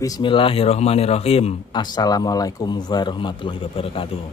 Bismillahirrahmanirrahim. Assalamualaikum warahmatullahi wabarakatuh.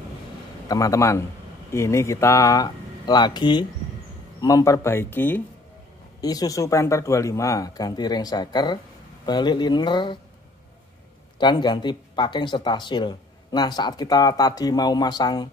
Teman-teman, ini kita lagi memperbaiki Isuzu Panther 25, ganti ring shaker, balik liner, dan ganti packing serta seal. Nah, saat kita tadi mau masang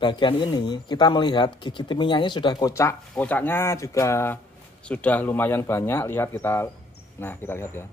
bagian ini, kita melihat gigi timinya sudah kocak. Kocaknya juga sudah lumayan banyak. Lihat kita, nah kita lihat ya.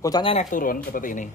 Kocaknya naik turun seperti ini.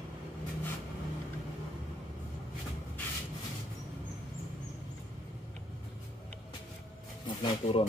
Naik turun.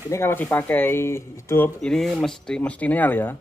Ini kalau dipakai hidup, ini mestinya ya.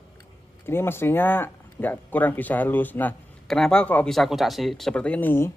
Ini mestinya nggak kurang bisa halus. Nah, kenapa kok bisa kocak seperti ini?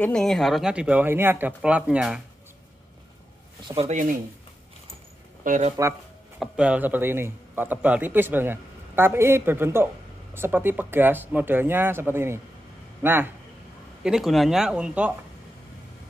Ini harusnya di bawah ini ada platnya. Seperti ini. Plat tebal seperti ini. Plat tebal tipis sebenarnya. Tapi ini berbentuk seperti pegas, modelnya seperti ini. Nah, ini gunanya untuk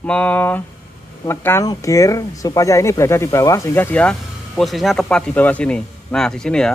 menekan gear supaya ini berada di bawah sehingga dia posisinya tepat di bawah sini. Nah, di sini ya.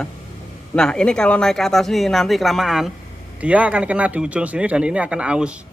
Nah, ini kalau naik ke atas ini nanti kelamaan dia akan kena di ujung sini dan ini akan aus.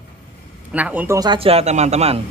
Nah, untung saja teman-teman.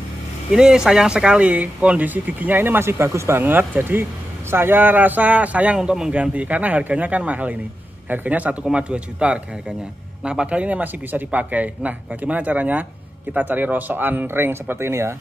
Ini sayang sekali kondisi giginya ini masih bagus banget. Jadi saya rasa sayang untuk mengganti karena harganya kan mahal ini. Harganya 1,2 juta harganya. Nah, padahal ini masih bisa dipakai. Nah, bagaimana caranya? Kita cari rosokan ring seperti ini ya.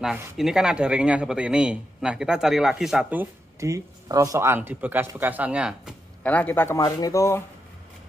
Nah, ini kan ada ringnya seperti ini. Nah, kita cari lagi satu di rosokan, di bekas-bekasannya. Karena kita kemarin itu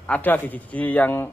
ada gigi-gigi yang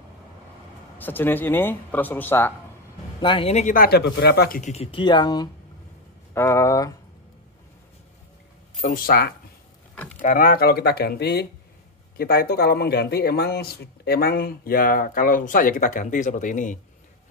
sejenis ini terus rusak. Nah, ini kita ada beberapa gigi-gigi yang rusak. Karena kalau kita ganti, kita itu kalau mengganti emang ya kalau rusak ya kita ganti seperti ini.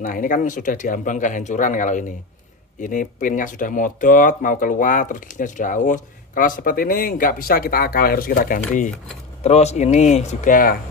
Nah, ini kan sudah diambang kehancuran kalau ini. Ini pinnya sudah modot, mau keluar, terus giginya sudah aus. Kalau seperti ini nggak bisa kita akal, harus kita ganti. Terus ini juga.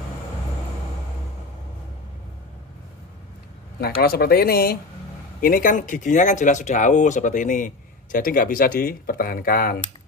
Nah, kalau seperti ini kan giginya kan jelas sudah aus seperti ini. Jadi nggak bisa dipertahankan.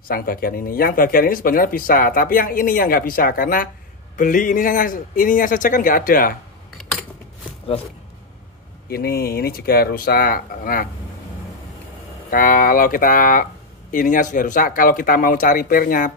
Sang bagian ini, yang bagian ini sebenarnya bisa, tapi yang ini yang nggak bisa karena beli ininya saja kan nggak ada. Terus ini juga rusak. Nah, kalau kita ininya sudah rusak, kalau kita mau cari pernya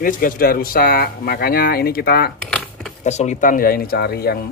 ini juga sudah rusak. Makanya ini kita kesulitan ya ini cari yang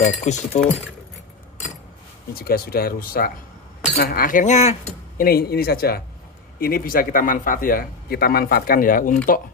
bagus itu. Ini juga sudah rusak. Nah, akhirnya ini saja. Ini bisa kita manfaatkan ya untuk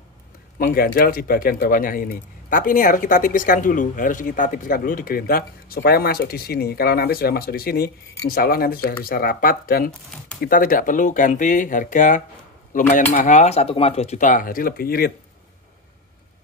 mengganjal di bagian bawahnya ini. Tapi ini harus kita tipiskan dulu, di gerinda supaya masuk di sini. Kalau nanti sudah masuk di sini, insya Allah nanti sudah bisa rapat dan kita tidak perlu ganti harga lumayan mahal 1,2 juta, jadi lebih irit.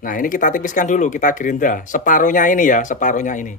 Nah, ini kita tipiskan dulu, kita gerinda separuhnya ini ya, separuhnya ini.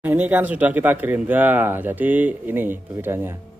Nah, ini kan sudah kita gerinda, jadi ini perbedaannya.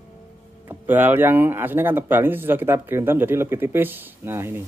Tebal yang aslinya kan tebal, ini sudah kita gerindam jadi lebih tipis. Nah, ini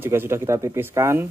juga sudah kita tipiskan.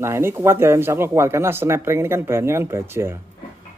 Nah, ini kuat ya, insya Allah kuat karena snap ring ini kan bahannya kan baja.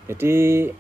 Jadi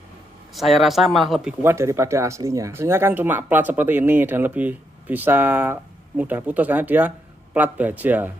saya rasa malah lebih kuat daripada aslinya. Aslinya kan cuma plat seperti ini dan lebih bisa mudah putus karena dia plat baja.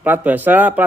Plat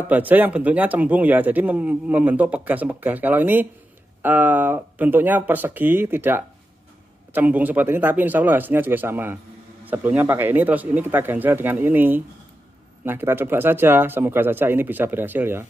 baja yang bentuknya cembung ya, jadi membentuk pegas-pegas. Kalau ini bentuknya persegi, tidak cembung seperti ini, tapi insya Allah hasilnya juga sama. Sebelumnya pakai ini, terus ini kita ganjal dengan ini. Nah, kita coba saja, semoga saja ini bisa berhasil ya.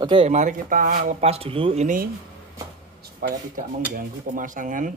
Oke, mari kita lepas dulu ini supaya tidak mengganggu pemasangan.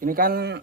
Ini kan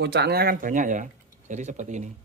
kocaknya kan banyak ya, jadi seperti ini.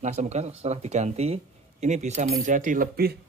Nah, semoga setelah diganti ini bisa menjadi lebih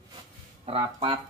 rapat.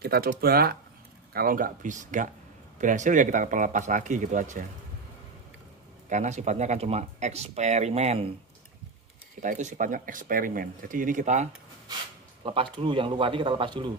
Kita coba, kalau nggak berhasil ya kita lepas lagi gitu aja. Karena sifatnya kan cuma eksperimen. Kita itu sifatnya eksperimen. Jadi ini kita lepas dulu, yang luar ini kita lepas dulu.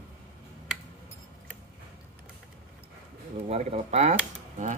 Luar kita lepas. Nah,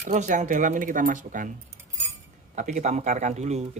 terus yang dalam ini kita masukkan. Tapi kita mekarkan dulu,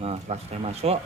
Nah, setelah sudah masuk,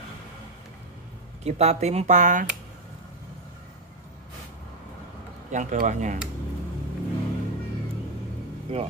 kita timpa yang bawahnya. Yuk.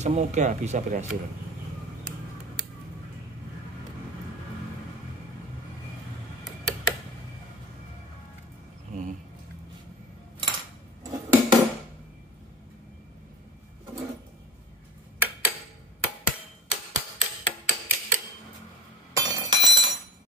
Semoga bisa berhasil.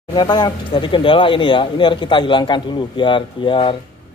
Ternyata yang jadi kendala ini ya, ini harus kita hilangkan dulu biar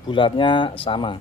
bulatnya sama.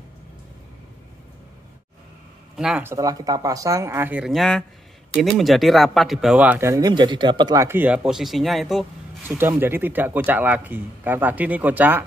Nah, setelah kita pasang, akhirnya ini menjadi rapat di bawah dan ini menjadi dapat lagi ya, posisinya itu sudah menjadi tidak kocak lagi. Karena tadi ini kocak,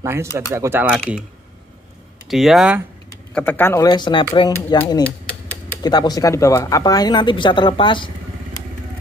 nah ini sudah tidak kocak lagi. Dia ketekan oleh snap ring yang ini. Kita posisikan di bawah. Apakah ini nanti bisa terlepas?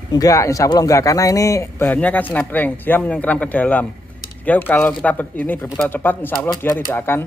Enggak, insya Allah enggak, karena ini bahannya kan snap ring, dia menyengkeram ke dalam. Dia kalau kita ini berputar cepat, insya Allah dia tidak akan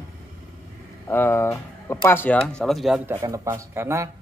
lepas ya, insya Allah dia tidak akan lepas karena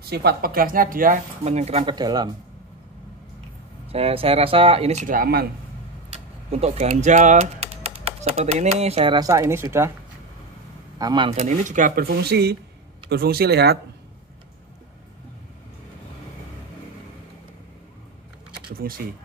sifat pegasnya dia menyengkeram ke dalam. Saya rasa ini sudah aman. Untuk ganjal seperti ini, saya rasa ini sudah aman dan ini juga berfungsi lihat. Berfungsi.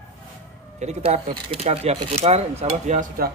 Jadi ketika dia berputar, insya Allah dia sudah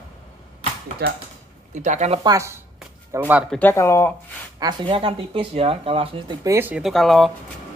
tidak akan lepas keluar. Beda kalau aslinya kan tipis ya. Kalau aslinya tipis itu kalau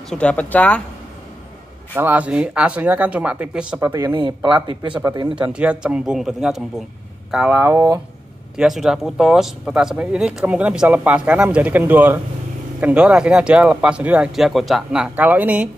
sudah pecah, kalau aslinya kan cuma tipis seperti ini, pelat tipis seperti ini dan dia cembung, bentuknya cembung. Kalau dia sudah putus, pecah seperti ini kemungkinan bisa lepas karena menjadi kendor. Kendor akhirnya dia lepas sendiri, dia kocak. Nah kalau ini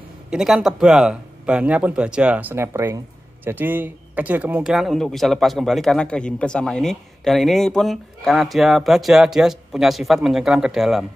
kan tebal. Bahannya pun baja snap ring, jadi kecil kemungkinan untuk bisa lepas kembali karena kehimpit sama ini. Dan ini pun karena dia baja, dia punya sifat menyengkeram ke dalam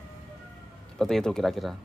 seperti itu kira-kira.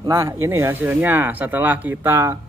Nah ini hasilnya setelah kita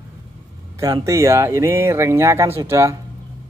ganti ya. Ini ringnya kan sudah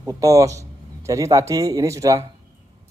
putus, jadi tadi ini sudah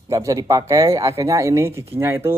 nggak bisa dipakai. Akhirnya ini giginya itu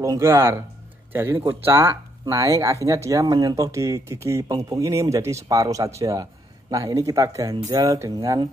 longgar, jadi ini kocak naik, akhirnya dia menyentuh di gigi penghubung ini menjadi separuh saja. Nah ini kita ganjal dengan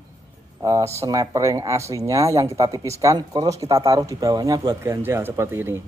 snap ring aslinya yang kita tipiskan, terus kita taruh di bawahnya buat ganjal seperti ini.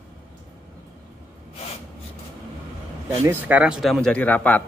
Dan ini sekarang sudah menjadi rapat.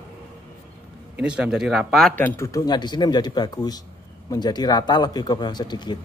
Ini sudah menjadi rapat dan duduknya di sini menjadi bagus, menjadi rata, lebih ke bawah sedikit.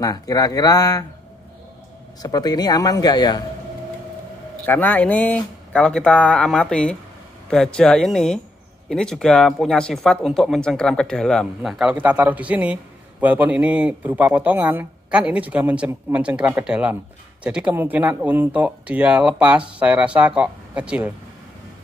Nah kira-kira seperti ini aman nggak ya? Karena ini kalau kita amati baja ini juga punya sifat untuk mencengkeram ke dalam. Nah, kalau kita taruh di sini, walaupun ini berupa potongan, kan ini juga mencengkeram ke dalam. Jadi kemungkinan untuk dia lepas, saya rasa kok kecil.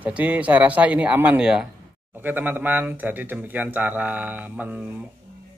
Jadi saya rasa ini aman ya. Oke teman-teman, jadi demikian cara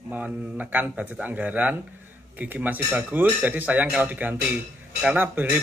menekan budget anggaran. Gigi masih bagus, jadi sayang kalau diganti. Karena beli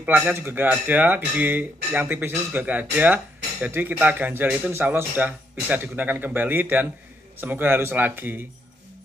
platnya juga gak ada, gigi yang tipis itu juga gak ada. Jadi kita ganjal itu insya Allah sudah bisa digunakan kembali dan semoga halus lagi.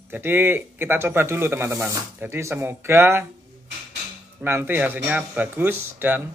Jadi kita coba dulu teman-teman. Jadi semoga nanti hasilnya bagus dan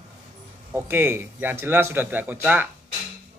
oke. Yang jelas sudah tidak kocak,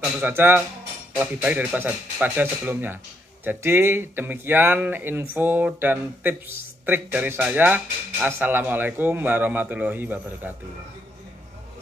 tentu saja lebih baik daripada sebelumnya. Jadi demikian info dan tips trik dari saya. Assalamualaikum warahmatullahi wabarakatuh.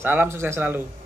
Salam sukses selalu.